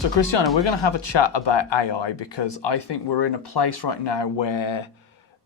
So Cristiano, we're going to have a chat about AI because I think we're in a place right now where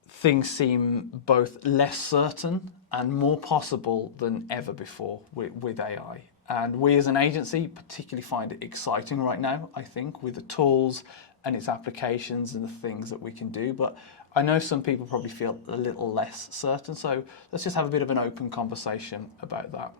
things seem both less certain and more possible than ever before with AI. And we as an agency particularly find it exciting right now, I think, with the tools and its applications and the things that we can do. But I know some people probably feel a little less certain. So let's just have a bit of an open conversation about that.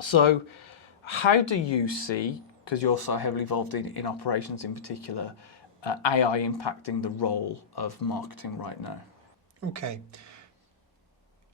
So how do you see, because you're so heavily involved in operations in particular, AI impacting the role of marketing right now? Okay.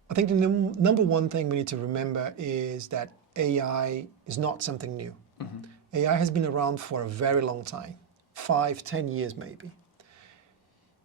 I think the number one thing we need to remember is that AI is not something new. Mm-hmm. AI has been around for a very long time, 5, 10 years maybe.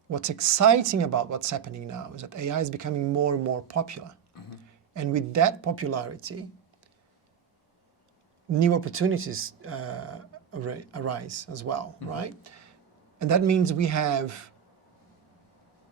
What's exciting about what's happening now is that AI is becoming more and more popular. Mm-hmm. And with that popularity, new opportunities arise as well, Mm-hmm. right? And that means we have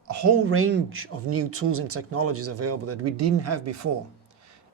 a whole range of new tools and technologies available that we didn't have before.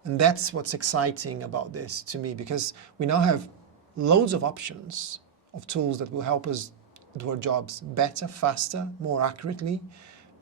And that's what's exciting about this to me, because we now have loads of options of tools that will help us do our jobs better, faster, more accurately.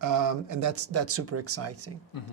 And that's super exciting. Mm-hmm.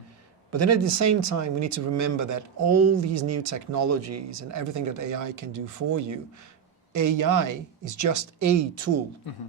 But then at the same time, we need to remember that all these new technologies and everything that AI can do for you, AI is just a tool. Mm-hmm.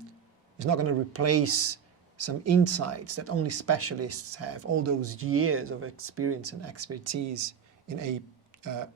It's not going to replace some insights that only specialists have, all those years of experience and expertise in a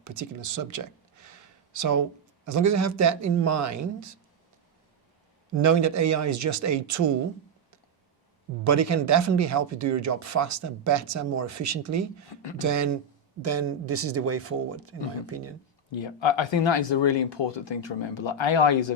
particular subject. So as long as you have that in mind, knowing that AI is just a tool, but it can definitely help you do your job faster, better, more efficiently, then this is the way forward, in my opinion. Yeah, I think that is a really important thing to remember. Like AI is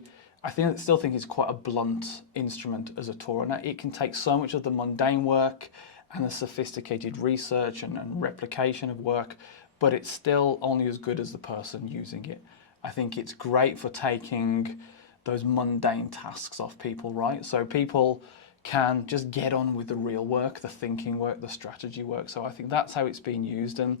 I still think it's quite a blunt instrument as a tool, and it can take so much of the mundane work and the sophisticated research and replication of work, but it's still only as good as the person using it. I think it's great for taking those mundane tasks off people, right? So people can just get on with the real work, the thinking work, the strategy work. So I think that's how it's being used. And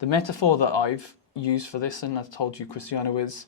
the metaphor that I've used for this, and I've told you, Cristiano, is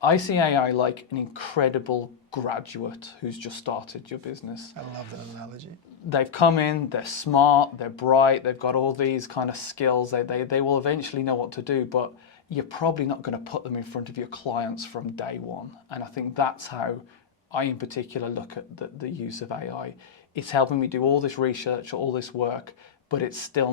I see AI like an incredible graduate who's just started your business. I love that analogy. They've come in, they're smart, they're bright, they've got all these kind of skills, they will eventually know what to do, but you're probably not going to put them in front of your clients from day one. And I think that's how I in particular look at the use of AI. It's helping me do all this research, all this work, but it still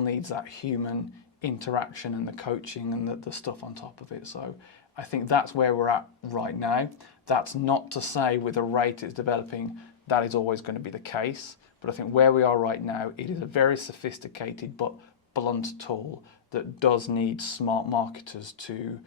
needs that human interaction and the coaching and the stuff on top of it. So I think that's where we're at right now. That's not to say with the rate it's developing, that is always going to be the case. But I think where we are right now, it is a very sophisticated but blunt tool that does need smart marketers to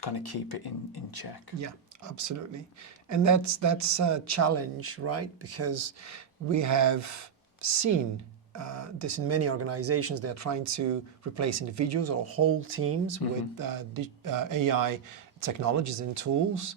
kind of keep it in check. Yeah, absolutely. And that's a challenge, right? Because we have seen this in many organizations. They're trying to replace individuals or whole teams with AI technologies and tools,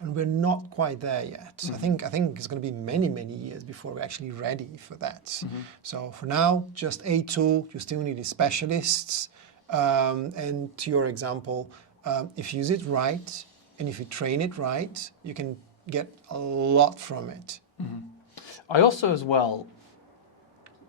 and we're not quite there yet. I think it's going to be many, many years before we're actually ready for that. So for now, just a tool. You still need specialists. And to your example, if you use it right and if you train it right, you can get a lot from it. I also as well,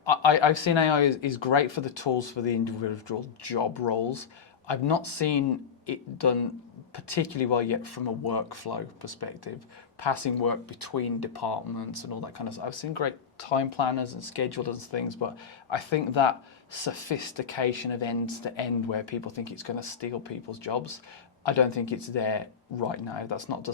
I've seen AI is great for the tools for the individual job roles. I've not seen it done particularly well yet from a workflow perspective, passing work between departments and all that kind of stuff. I've seen great time planners and schedulers and things, but I think that sophistication of end to end where people think it's going to steal people's jobs, I don't think it's there right now. That's not to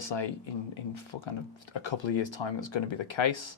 say in for kind of a couple of years' time it's going to be the case.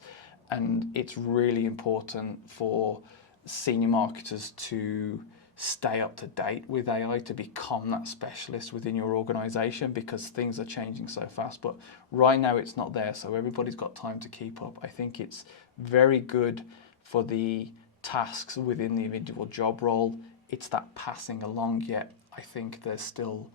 And it's really important for senior marketers to stay up to date with AI, to become that specialist within your organization, because things are changing so fast. But right now it's not there, so everybody's got time to keep up. I think it's very good for the tasks within the individual job role. It's that passing along, yet I think there's still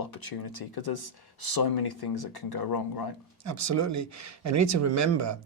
opportunity, because there's so many things that can go wrong, right? Absolutely. And we need to remember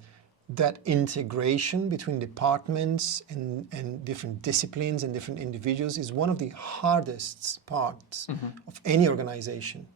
that integration between departments and different disciplines and different individuals is one of the hardest parts of any organization.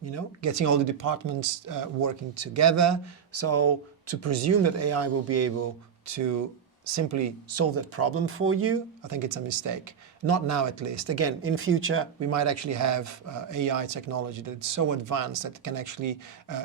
you know, getting all the departments working together. So to presume that AI will be able to simply solve that problem for you, I think it's a mistake. Not now, at least. Again, in future, we might actually have AI technology that's so advanced that it can actually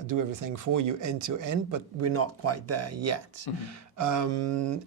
do everything for you end to end, but we're not quite there yet. And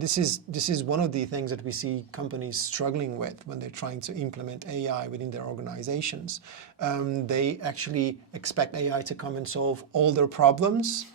this is one of the things that we see companies struggling with when they're trying to implement AI within their organizations. They actually expect AI to come and solve all their problems,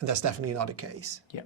and that's definitely not the case. Yeah.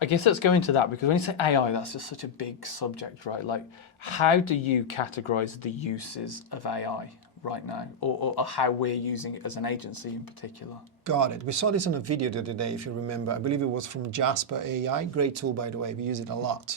I guess let's go into that, because when you say AI, that's just such a big subject, right? Like, how do you categorize the uses of AI right now, or how we're using it as an agency in particular? Got it. We saw this on a video the other day, if you remember. I believe it was from Jasper AI. Great tool, by the way. We use it a lot.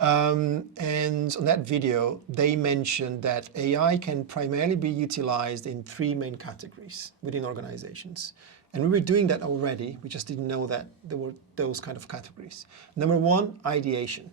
And on that video, they mentioned that AI can primarily be utilized in 3 main categories within organizations. And we were doing that already, we just didn't know that there were those kind of categories. Number 1, ideation.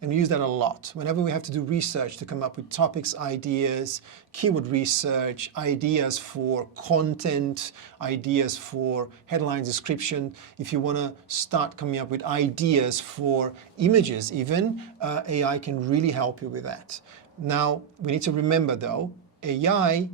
And we use that a lot. Whenever we have to do research to come up with topics, ideas, keyword research, ideas for content, ideas for headline description, if you want to start coming up with ideas for images even, AI can really help you with that. Now, we need to remember though, AI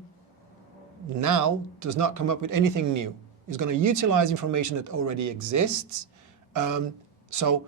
now does not come up with anything new. It's going to utilize information that already exists. So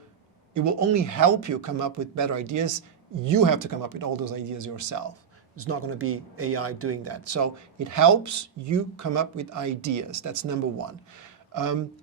it will only help you come up with better ideas. You have to come up with all those ideas yourself. It's not going to be AI doing that. So it helps you come up with ideas. That's number 1.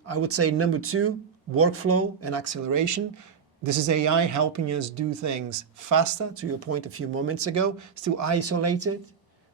I would say number 2, workflow and acceleration. This is AI helping us do things faster, to your point a few moments ago, still isolated.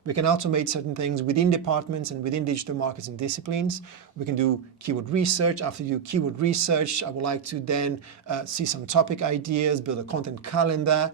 We can automate certain things within departments and within digital marketing disciplines. We can do keyword research. After you do keyword research, I would like to then see some topic ideas, build a content calendar.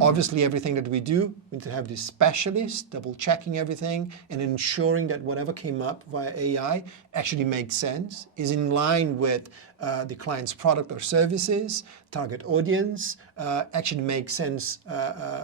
Obviously, everything that we do, we need to have this specialist double checking everything and ensuring that whatever came up via AI actually makes sense, is in line with the client's product or services, target audience, actually makes sense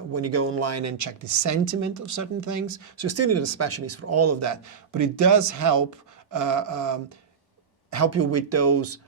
when you go online and check the sentiment of certain things. So you still need a specialist for all of that, but it does help you with those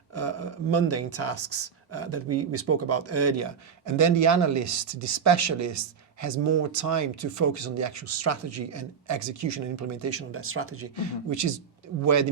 mundane tasks that we spoke about earlier. And then the analyst, the specialist, has more time to focus on the actual strategy and execution and implementation of that strategy, which is where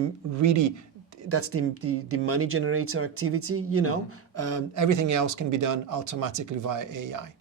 that's the money generator activity, you know. Everything else can be done automatically via AI.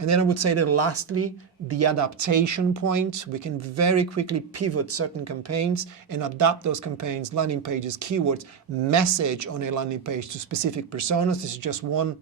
And then I would say that lastly, the adaptation point. We can very quickly pivot certain campaigns and adapt those campaigns, landing pages, keywords, message on a landing page to specific personas. This is just one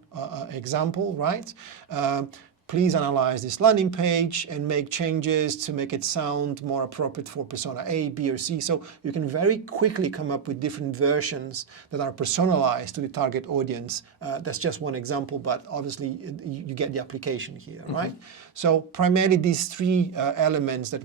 example, right? Please analyze this landing page and make changes to make it sound more appropriate for persona A, B, or C. So you can very quickly come up with different versions that are personalized to the target audience. That's just one example, but obviously you get the application here, right? So primarily these 3 elements that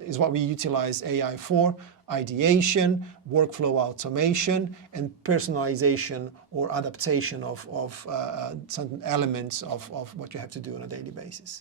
is what we utilize AI for: ideation, workflow automation, and personalization or adaptation of certain elements of what you have to do on a daily basis.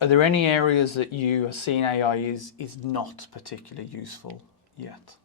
Are there any areas that you are seeing AI is not particularly useful yet?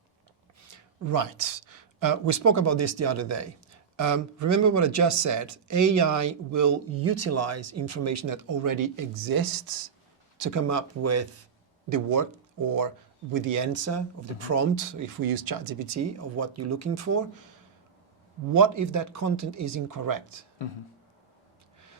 Right. We spoke about this the other day. Remember what I just said. AI will utilize information that already exists to come up with the work or with the answer of the prompt, if we use ChatGPT, of what you're looking for. What if that content is incorrect?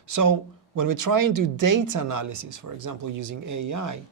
So when we try and do data analysis, for example, using AI,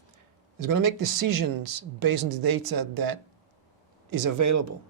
it's going to make decisions based on the data that is available.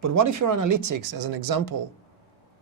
But what if your analytics, as an example,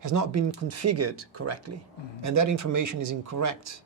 has not been configured correctly and that information is incorrect?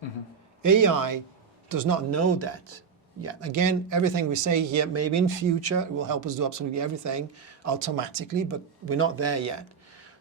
AI does not know that. Yeah, again, everything we say here, maybe in future, it will help us do absolutely everything automatically, but we're not there yet.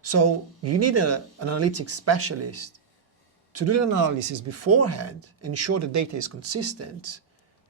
So you need an analytics specialist to do the analysis beforehand, ensure the data is consistent,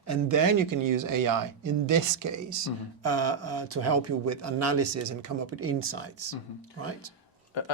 and then you can use AI, in this case, to help you with analysis and come up with insights, right?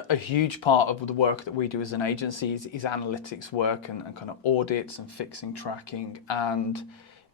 A huge part of the work that we do as an agency is analytics work and kind of audits and fixing tracking. And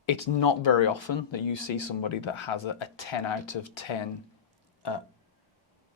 it's not very often that you see somebody that has a 10 out of 10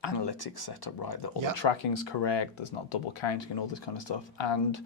analytics setup, right? That all the tracking's correct, there's not double counting and all this kind of stuff. And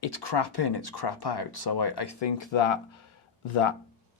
it's crap in, it's crap out. So I think that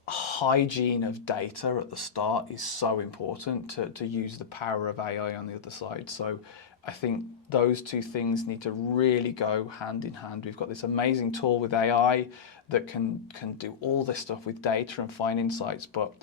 hygiene of data at the start is so important to use the power of AI on the other side. So I think those two things need to really go hand in hand. We've got this amazing tool with AI that can do all this stuff with data and find insights, but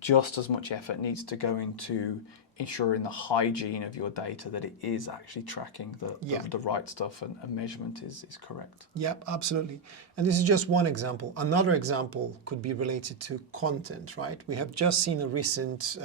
just as much effort needs to go into ensuring the hygiene of your data, that it is actually tracking the right stuff and measurement is correct. Yeah, absolutely. And this is just one example. Another example could be related to content, right? We have just seen a recent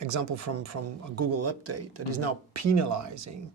example from a Google update that is now penalizing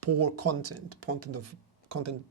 poor content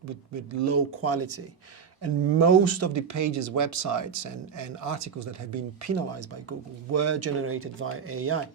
with low quality. And most of the pages, websites, and articles that have been penalized by Google were generated via AI.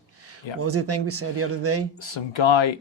Yeah. What was the thing we said the other day? Some guy,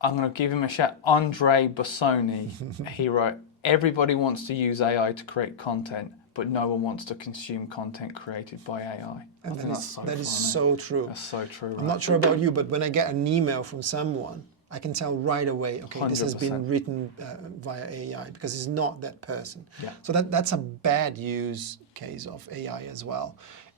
I'm going to give him a shout, Andre Bassoni, he wrote, everybody wants to use AI to create content, but no one wants to consume content created by AI. And that is so true. That's so true. Right? I'm not sure about you, but when I get an email from someone, I can tell right away, okay, 100%. This has been written via AI because it's not that person. Yeah. So that's a bad use case of AI as well.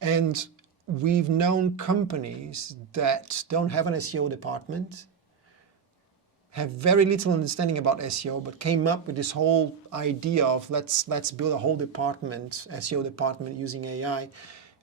And we've known companies that don't have an SEO department, have very little understanding about SEO, but came up with this whole idea of let's build a whole department, SEO department using AI.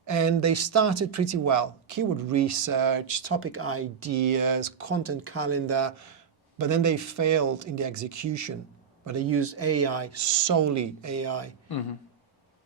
And they started pretty well. Keyword research, topic ideas, content calendar, but then they failed in the execution. But they used AI, solely AI,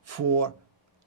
for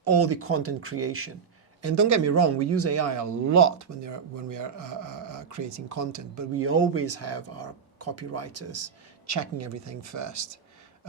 all the content creation. And don't get me wrong, we use AI a lot when we are creating content, but we always have our copywriters checking everything first.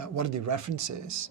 What are the references?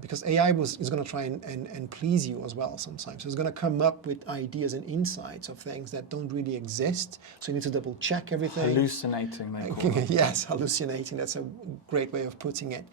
Because AI is going to try and please you as well sometimes. So it's going to come up with ideas and insights of things that don't really exist. So you need to double check everything. Hallucinating, they call it. Yes, hallucinating. That's a great way of putting it.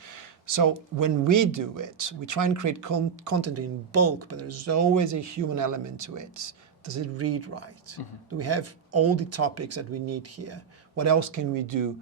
So when we do it, we try and create content in bulk, but there's always a human element to it. Does it read right? Do we have all the topics that we need here? What else can we do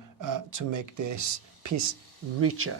to make this piece richer?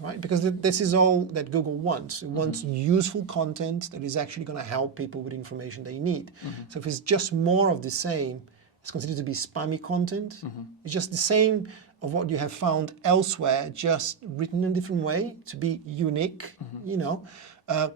Right? Because this is all that Google wants. It wants useful content that is actually going to help people with information they need. So if it's just more of the same, it's considered to be spammy content. It's just the same of what you have found elsewhere, just written in a different way to be unique, you know.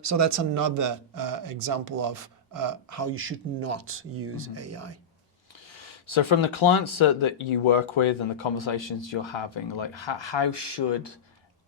So that's another example of how you should not use AI. So from the clients that you work with and the conversations you're having, like how should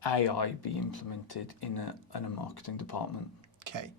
AI be implemented in a marketing department? Okay.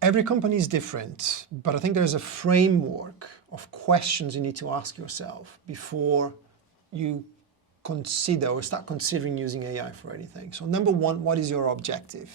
Every company is different, but I think there's a framework of questions you need to ask yourself before you consider or start considering using AI for anything. So number one, what is your objective?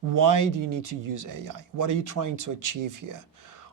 Why do you need to use AI? What are you trying to achieve here?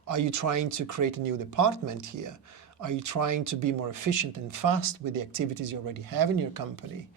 Are you trying to create a new department here? Are you trying to be more efficient and fast with the activities you already have in your company?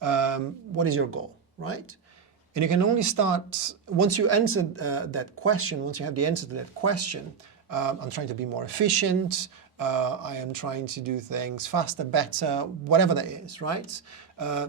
What is your goal, right? And you can only start, once you answer that question, once you have the answer to that question, I'm trying to be more efficient, I am trying to do things faster, better, whatever that is, right?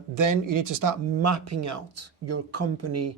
Then you need to start mapping out your company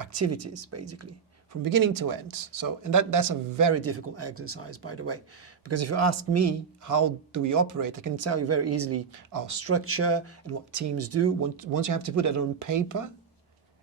activities, basically, from beginning to end. So, and that's a very difficult exercise, by the way, because if you ask me, how do we operate, I can tell you very easily our structure and what teams do. Once you have to put that on paper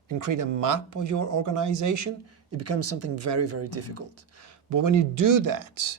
and create a map of your organization, it becomes something very, very difficult. But when you do that,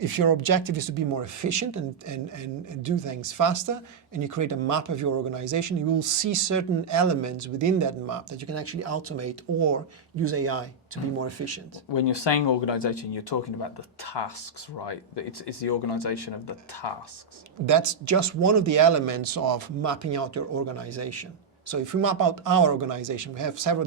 if your objective is to be more efficient and do things faster, and you create a map of your organization, you will see certain elements within that map that you can actually automate or use AI to be more efficient. When you're saying organization, you're talking about the tasks, right? It's the organization of the tasks. That's just one of the elements of mapping out your organization. So if we map out our organization, we have several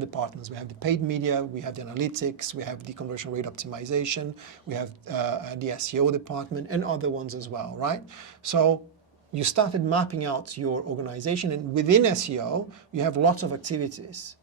departments. We have the paid media, we have the analytics, we have the conversion rate optimization, we have the SEO department and other ones as well, right? So you started mapping out your organization, and within SEO, you have lots of activities.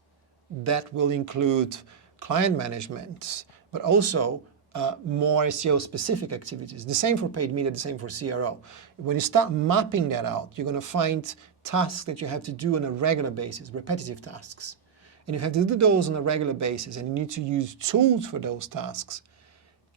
that will include client management, but also more SEO-specific activities. The same for paid media, the same for CRO. When you start mapping that out, you're going to find tasks that you have to do on a regular basis, repetitive tasks. And if you have to do those on a regular basis and you need to use tools for those tasks,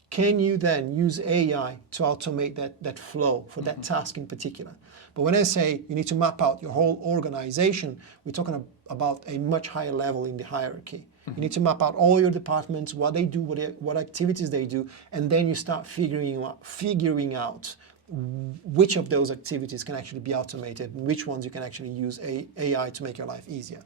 can you then use AI to automate that flow for that task in particular? But when I say you need to map out your whole organization, we're talking about a much higher level in the hierarchy. You need to map out all your departments, what they do, what activities they do, and then you start figuring out which of those activities can actually be automated and which ones you can actually use AI to make your life easier.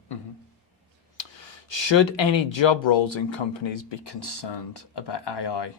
Should any job roles in companies be concerned about AI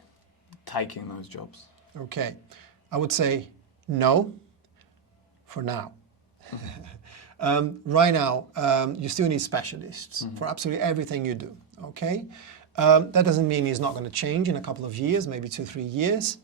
taking those jobs? Okay, I would say no for now. Right now, you still need specialists for absolutely everything you do, okay? That doesn't mean it's not going to change in a couple of years, maybe 2-3 years.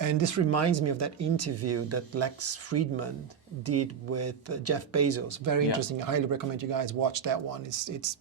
And this reminds me of that interview that Lex Friedman did with Jeff Bezos. Very interesting. I highly recommend you guys watch that one. It's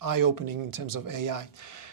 eye-opening in terms of AI.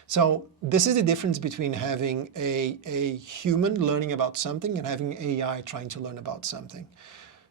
So this is the difference between having a human learning about something and having AI trying to learn about something.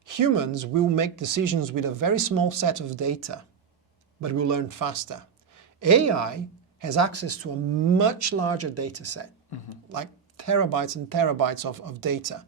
Humans will make decisions with a very small set of data, but will learn faster. AI has access to a much larger data set, like terabytes and terabytes of data.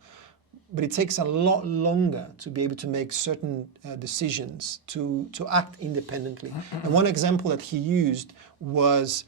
But it takes a lot longer to be able to make certain decisions, to act independently. And one example that he used was,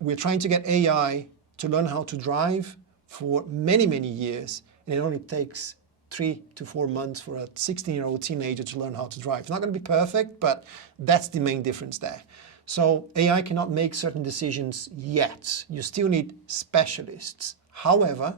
we're trying to get AI to learn how to drive for many, many years, and it only takes 3 to 4 months for a 16-year-old teenager to learn how to drive. It's not going to be perfect, but that's the main difference there. So AI cannot make certain decisions yet. You still need specialists. However,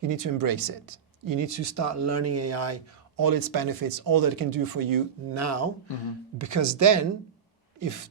you need to embrace it. You need to start learning AI, all its benefits, all that it can do for you now, because then if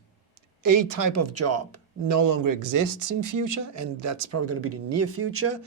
a type of job no longer exists in future, and that's probably going to be the near future,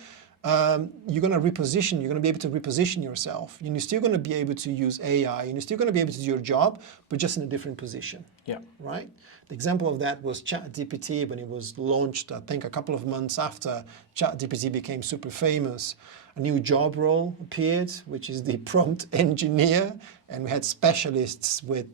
you're going to reposition, you're going to be able to reposition yourself. And you're still going to be able to use AI, and you're still going to be able to do your job, but just in a different position. Yeah. Right? The example of that was ChatGPT when it was launched, I think a couple of months after ChatGPT became super famous. A new job role appeared, which is the prompt engineer, and we had specialists with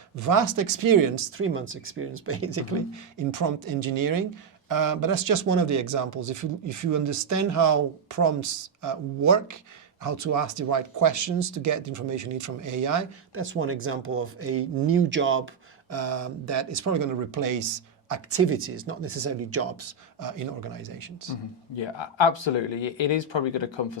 vast experience, 3 months experience basically, in prompt engineering. But that's just one of the examples. If you understand how prompts work, how to ask the right questions to get the information you need from AI, that's one example of a new job that is probably going to replace activities, not necessarily jobs in organizations. Yeah, absolutely. It is probably going to come for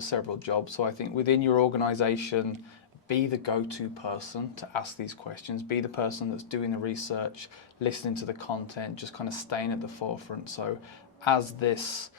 several jobs. So I think within your organization, be the go-to person to ask these questions, be the person that's doing the research, listening to the content, just kind of staying at the forefront. So as this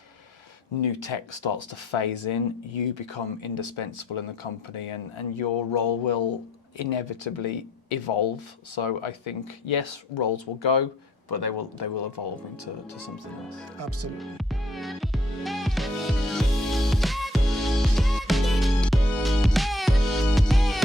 new tech starts to phase in, you become indispensable in the company, and your role will inevitably evolve. So I think, yes, roles will go, but they will evolve into something else. Absolutely.